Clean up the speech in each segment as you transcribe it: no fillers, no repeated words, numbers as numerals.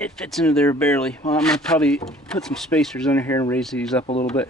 it fits into there barely. Well, I'm gonna probably put some spacers under here and raise these up a little bit.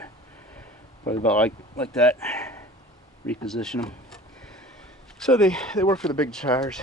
Probably about like that. Reposition them. So they work for the big tires.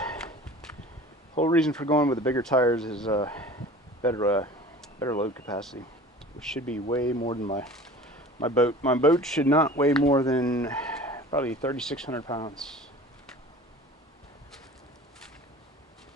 Whole reason for going with the bigger tires is better load capacity, which should be way more than my boat. My boat should not weigh more than probably 3,600 pounds.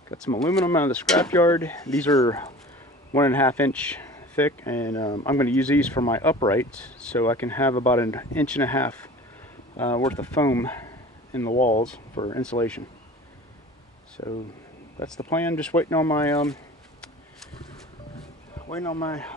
Got some aluminum out of the scrapyard. These are 1.5 inch thick, and I'm going to use these for my uprights, so I can have about 1.5 inches worth of foam in the walls for insulation. So that's the plan. Just waiting on my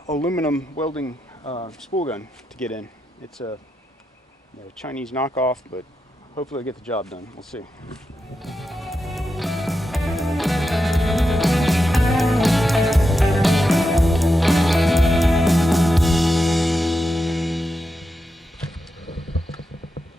aluminum welding spool gun to get in. It's a Chinese knockoff, but hopefully I'll get the job done. We'll see.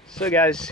So guys,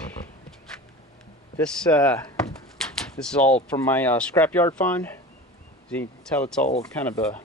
this is all from my scrapyard find. As you can tell, it's all kind of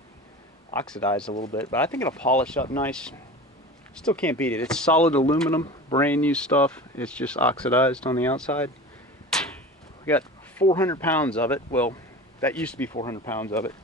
oxidized a little bit, but I think it'll polish up nice. Still can't beat it. It's solid aluminum, brand new stuff. It's just oxidized on the outside. We got 400 pounds of it. Well, that used to be 400 pounds of it.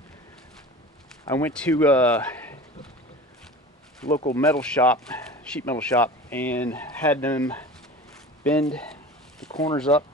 I went to a local metal shop, sheet metal shop, and had them bend the corners up,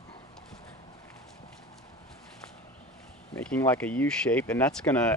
making like a U shape, and that's gonna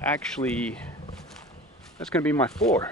be my floor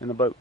in the boat.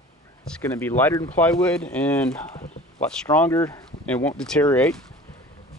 It's gonna be lighter than plywood and a lot stronger, and it won't deteriorate.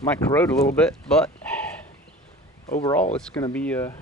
Might corrode a little bit, but overall it's gonna be a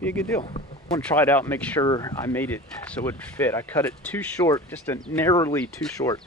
good deal. I want to try it out and make sure I made it so it would fit. I cut it too short, just narrowly too short.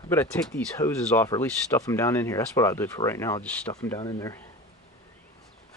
I'm gonna take these hoses off, or at least stuff them down in here. That's what I'll do for right now. I'll just stuff them down in there.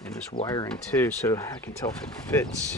And this wiring too, so I can tell if it fits.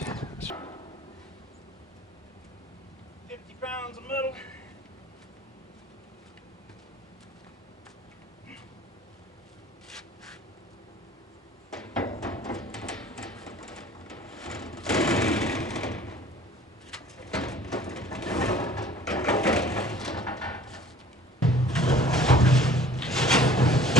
50 pounds of metal.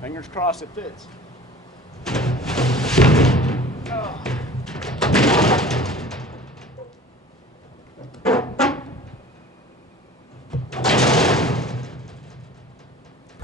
Fingers crossed it fits. Oh.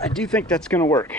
I do think that's going to work.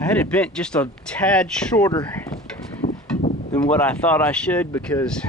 I had it bent just a tad shorter than what I thought I should, because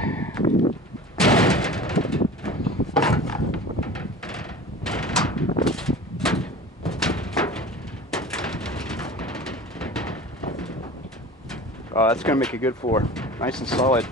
oh, that's going to make a good floor. Nice and solid.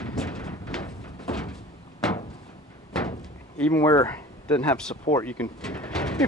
Even where it doesn't have support, you can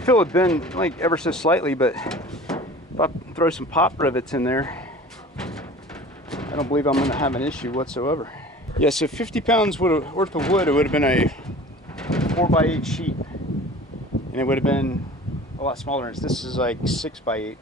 feel it bend like ever so slightly, but if I throw some pop rivets in there, I don't believe I'm going to have an issue whatsoever. Yeah, so 50 pounds worth of wood, it would have been a 4x8 sheet, and it would have been a lot smaller. This is like 6x8,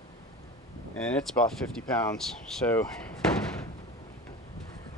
and it's about 50 pounds. So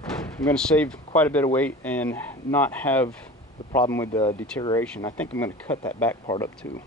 I'm going to save quite a bit of weight and not have the problem with the deterioration. I think I'm going to cut that back part up too.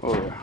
Oh yeah.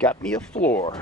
Got me a floor.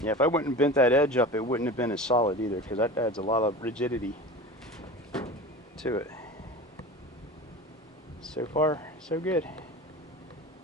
Yeah, if I wouldn't have bent that edge up, it wouldn't have been as solid either, because that adds a lot of rigidity to it. So far, so good.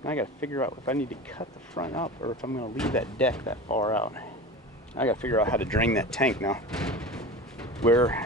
Now I gotta figure out if I need to cut the front up or if I'm gonna leave that deck that far out. I gotta figure out how to drain that tank now. Where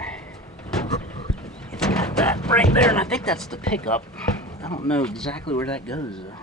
it's got that right there, and I think that's the pickup. I don't know exactly where that goes though.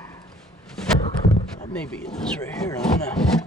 Maybe it is right here, I don't know.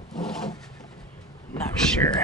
I'm not sure.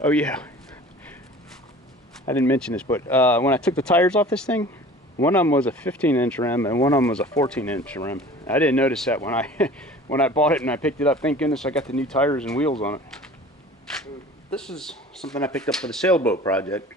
Oh yeah. I didn't mention this, but when I took the tires off this thing, one of them was a 15-inch rim and one of them was a 14-inch rim. I didn't notice that when I when I bought it and I picked it up. Thank goodness I got the new tires and wheels on it. this is something I picked up for the sailboat project,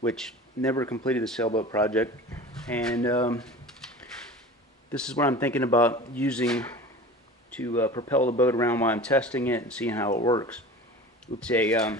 which never completed the sailboat project. And this is what I'm thinking about using to propel the boat around while I'm testing it and seeing how it works. It's a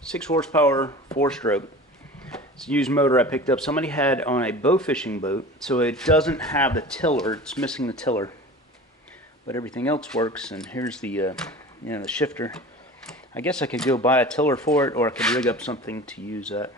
6 horsepower 4-stroke. It's a used motor I picked up. Somebody had on a bow fishing boat, so it doesn't have the tiller. It's missing the tiller, but everything else works. And here's the the shifter. I guess I could go buy a tiller for it, or I could rig up something to use that.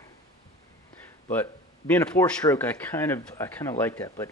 But being a 4-stroke, I kind of like that. But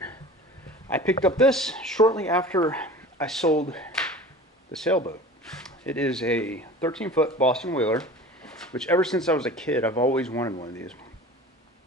I picked up this shortly after I sold the sailboat. It is a 13-foot Boston whaler, which ever since I was a kid, I've always wanted one of these.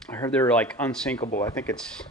I heard they're like unsinkable. I think it's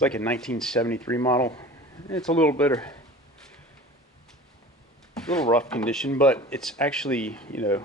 like a 1973 model. It's a little bit, a little rough condition, but it's actually, it's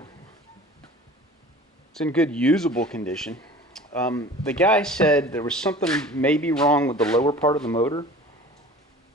in good usable condition. The guy said there was something maybe wrong with the lower part of the motor,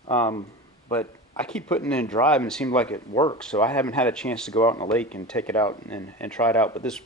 but I keep putting it in drive and it seemed like it works, so I haven't had a chance to go out in the lake and take it out and try it out. But this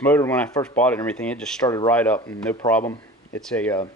motor, when I first bought it and everything, it just started right up and no problem. It's a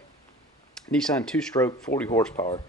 Nissan 2-stroke 40 horsepower.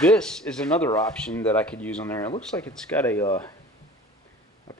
This is another option that I could use on there. It looks like it's got a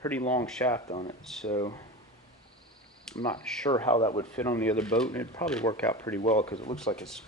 pretty long shaft on it, so I'm not sure how that would fit on the other boat, and it'd probably work out pretty well because it looks like it's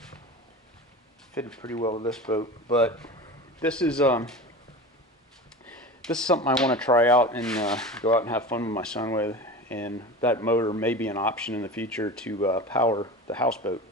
fitted pretty well with this boat. But this is something I want to try out and go out and have fun with my son with, and that motor may be an option in the future to power the houseboat.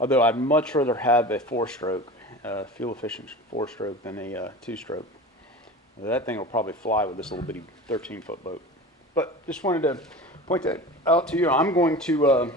Although I'd much rather have a 4-stroke, fuel efficient 4-stroke than a 2-stroke. That thing will probably fly with this little bitty 13-foot boat. But just wanted to point that out to you. I'm going to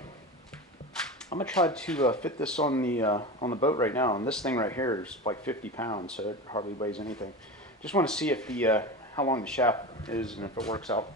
try to fit this on the boat right now, and this thing right here is like 50 pounds, so it hardly weighs anything. Just want to see if how long the shaft is and if it works out.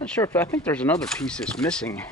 Not sure if I think there's another piece that's missing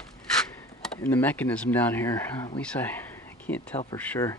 in the mechanism down here. At least I can't tell for sure.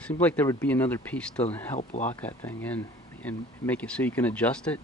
Seems like there would be another piece to help lock that thing in and make it so you can adjust it.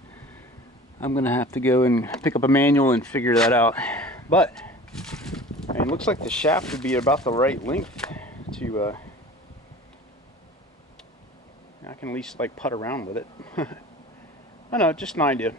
I'm gonna have to go and pick up a manual and figure that out. But it looks like the shaft would be about the right length to I can at least like putt around with it. I know, just an idea.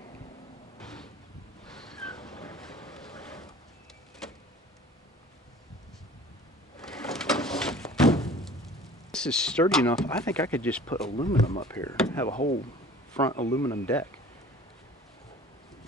This is sturdy enough. I think I could just put aluminum up here, have a whole front aluminum deck.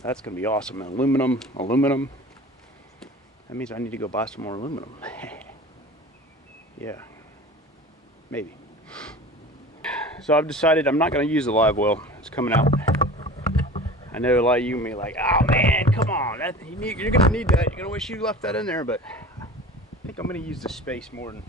That's gonna be awesome. Aluminum. That means I need to go buy some more aluminum. Yeah, maybe. So I've decided I'm not gonna use the live well. It's coming out. I know a lot of you may be like, oh man, come on, you're gonna need that. You're gonna wish you left that in there, but I think I'm gonna use the space more than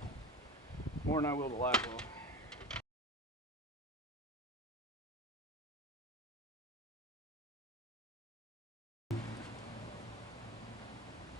I will the live well.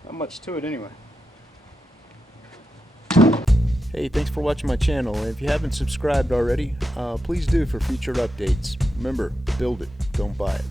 Not much to it anyway. Hey, thanks for watching my channel. And if you haven't subscribed already, please do for future updates. Remember, build it, don't buy it.